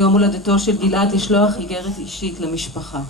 יום הולדתו של גלעד לשלוח איגרת אישית למשפחה.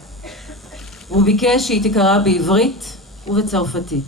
הוא ביקש שהיא תקרא בעברית ובצרפתית.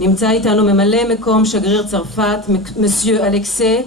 נמצא איתנו ממלא מקום שגריר צרפת, מסיו אלכסה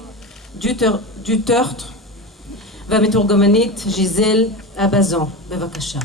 דוטרט, והמתורגמנית ז'יזל אבזון. בבקשה.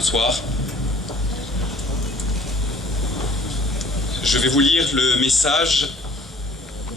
Bonsoir. Je vais vous lire le message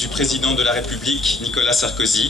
du président de la République, Nicolas Sarkozy,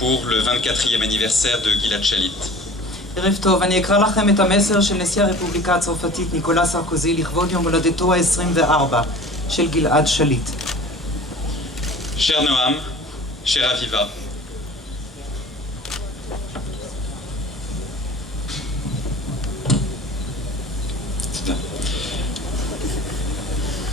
pour le 24e anniversaire de Gilad Shalit. ערב טוב, אני אקרא לכם את המסר של נשיא הרפובליקה הצרפתית ניקולא סרקוזי לכבוד יום הולדתו ה-24 של גלעד שליט. Cher Noam, cher Aviva,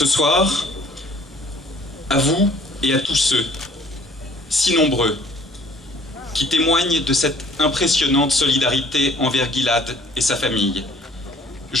ce soir, à vous et à tous ceux, si nombreux, qui témoignent de cette impressionnante solidarité envers Gilad et sa famille,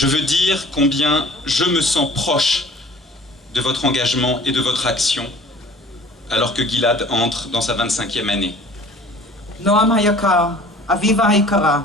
je veux dire combien je me sens proche de votre engagement et de votre action alors que Gilad entre dans sa 25e année. נועם היקר, אביבה היקרה,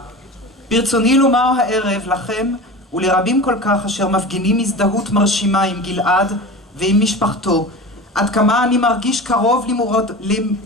ברצוני לומר הערב לכם ולרבים כל כך אשר מפגינים הזדהות מרשימה עם גלעד ועם משפחתו, עד כמה אני מרגיש קרוב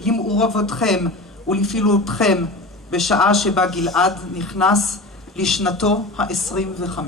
למעורבותכם ולפעילותכם בשעה שבה גלעד נכנס לשנתו ה-25.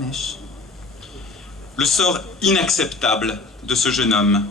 Le sort inacceptable de ce jeune homme,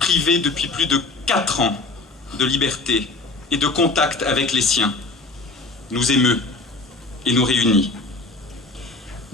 privé depuis plus de 4 ans de liberté et de contact avec les siens, nous émeut et nous réunit.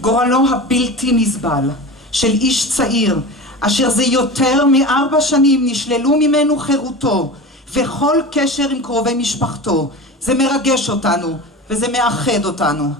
גורלו הבלתי נסבל של איש צעיר אשר זה יותר מ4 שנים נשללו ממנו חירותו וכל קשר עם קרובי משפחתו, זה מרגש אותנו וזה מאחד אותנו.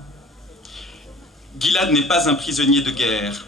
Gilad n'est pas un prisonnier de guerre,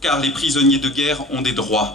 car les prisonniers de guerre ont des droits.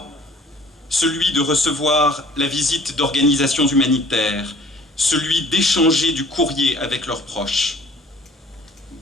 Celui de recevoir la visite d'organisations humanitaires, celui d'échanger du courrier avec leurs proches.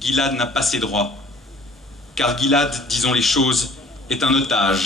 Gilad n'a pas ces droits, car Gilad, disons les choses, est un otage.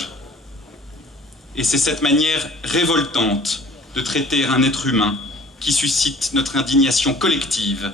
Et c'est cette manière révoltante de traiter un être humain qui suscite notre indignation collective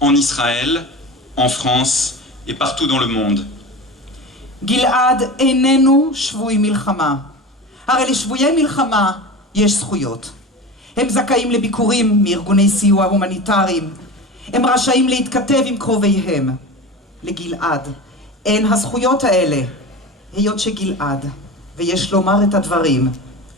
en Israël, en France et partout dans le monde. גלעד איננו שבוי מלחמה. הרי לשבויי מלחמה יש זכויות. הם זכאים לביקורים מארגוני סיוע הומניטריים. הם רשאים להתכתב עם קרוביהם. לגלעד אין הזכויות האלה, היות שגלעד, ויש לומר את הדברים,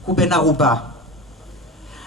הוא בן ערובה.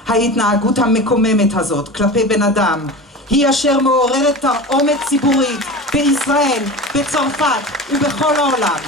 ההתנהגות המקוממת הזאת כלפי בן אדם היא אשר מעוררת תרעומת ציבורית בישראל, בצרפת ובכל העולם.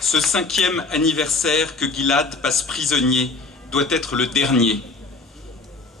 Ce 5e anniversaire que Gilad passe prisonnier doit être le dernier.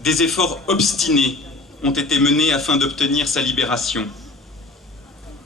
Des efforts obstinés ont été menés afin d'obtenir sa libération.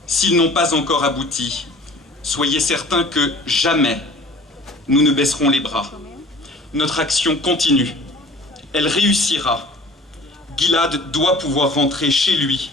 S'ils n'ont pas encore abouti, soyez certains que jamais nous ne baisserons les bras. Notre action continue. Elle réussira. Gilad doit pouvoir rentrer chez lui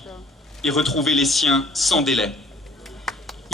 et retrouver les siens sans délai.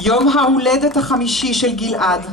יום ההולדת החמישי של גלעד,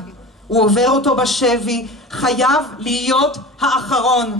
הוא עובר אותו בשבי, חייב להיות האחרון.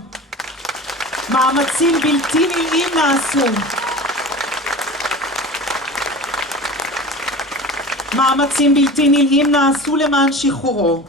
מאמצים בלתי נלאים נעשו. מאמצים בלתי נלאים נעשו למען שחרורו.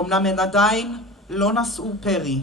אמנם הן עדיין לא נשאו פרי,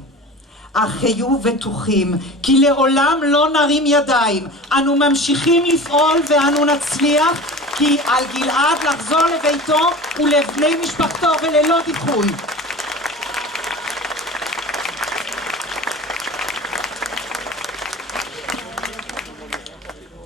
אך היו בטוחים כי לעולם לא נרים ידיים. אנו ממשיכים לפעול ואנו נצליח, כי על גלעד לחזור לביתו ולבני משפחתו וללא דיחוי.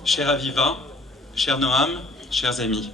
Cher Aviva, cher Noam, chers amis,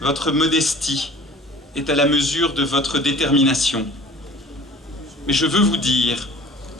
votre modestie est à la mesure de votre détermination. Mais je veux vous dire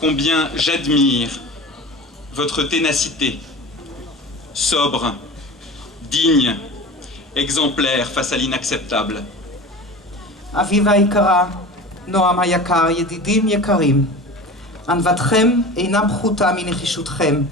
combien j'admire votre ténacité, sobre, digne, exemplaire face à l'inacceptable. אביבה היקרה, נועם היקר, ידידים יקרים, ענוותכם אינה פחותה מנחישותכם,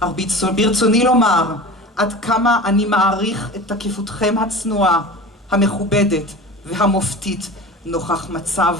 אך ברצוני לומר עד כמה אני מעריך את תקיפותכם הצנועה, המכובדת והמופתית נוכח מצב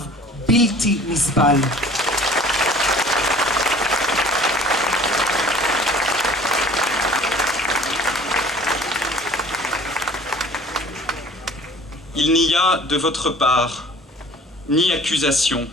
בלתי נסבל. Il n'y a de votre part ni accusation,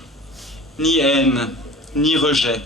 ni haine, ni rejet.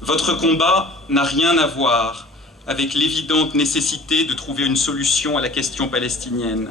Votre combat n'a rien à voir avec l'évidente nécessité de trouver une solution à la question palestinienne.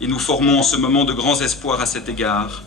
Et nous formons en ce moment de grands espoirs à cet égard,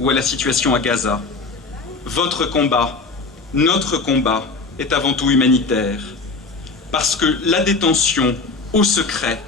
ou à la situation à Gaza. Votre combat, notre combat, est avant tout humanitaire. Parce que la détention au secret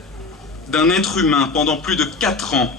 d'un être humain pendant plus de 4 ans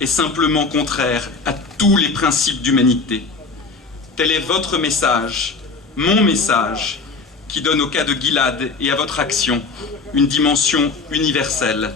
est simplement contraire à tous les principes d'humanité. Tel est votre message, mon message, qui donne au cas de Gilad et à votre action une dimension universelle.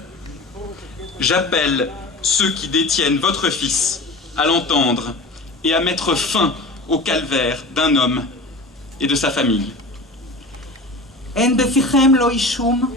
J'appelle ceux qui détiennent votre fils à l'entendre et à mettre fin au calvaire d'un homme et de sa famille. אין בפיכם לא אישום,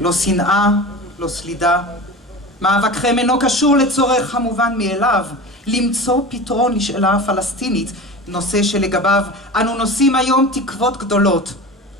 לא שנאה, לא סלידה. מאבקכם אינו קשור לצורך המובן מאליו, למצוא פתרון לשאלה הפלסטינית, נושא שלגביו אנו נושאים היום תקוות גדולות,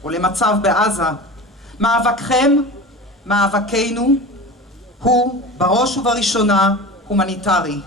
ולמצב בעזה. מאבקכם, מאבקנו, הוא בראש ובראשונה הומניטרי.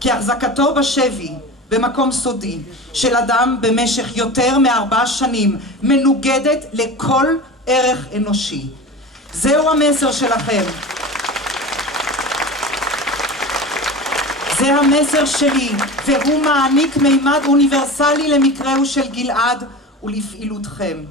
כי החזקתו בשבי במקום סודי של אדם במשך יותר מ4 שנים מנוגדת לכל ערך אנושי. זהו המסר שלכם. זה המסר שלי, והוא מעניק מימד אוניברסלי למקראו של גלעד ולפעילותכם.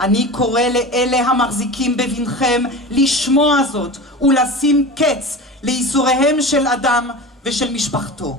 אני קורא לאלה המחזיקים בבנכם לשמוע זאת ולשים קץ לייסוריהם של אדם ושל משפחתו.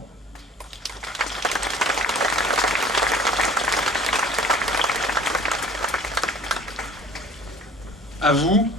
À vous,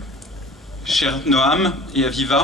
cher Noam et Aviva,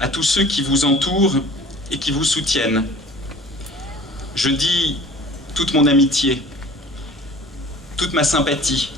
à tous ceux qui vous entourent et qui vous soutiennent, je dis toute mon amitié, toute ma sympathie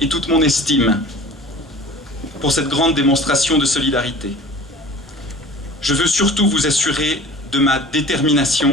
et toute mon estime pour cette grande démonstration de solidarité. Je veux surtout vous assurer de ma détermination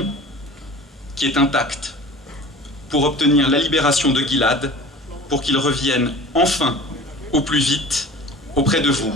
qui est intacte pour obtenir la libération de Gilad, pour qu'il revienne enfin au plus vite auprès de vous.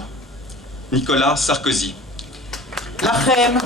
Nicolas Sarkozy. לכם,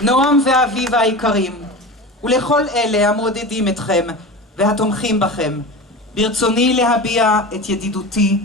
נועם ואביבה היקרים, ולכל אלה המעודדים אתכם והתומכים בכם, ברצוני להביע את ידידותי,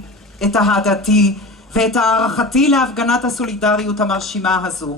את אהדתי ואת הערכתי להפגנת הסולידריות המרשימה הזו.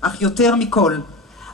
אך יותר מכל,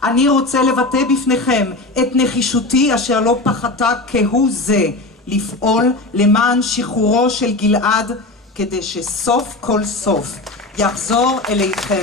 אני רוצה לבטא בפניכם את נחישותי אשר לא פחתה כהוא זה לפעול למען שחרורו של גלעד כדי שסוף כל סוף יחזור אליכם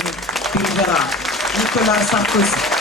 במהרה. ניקולא סרקוזי.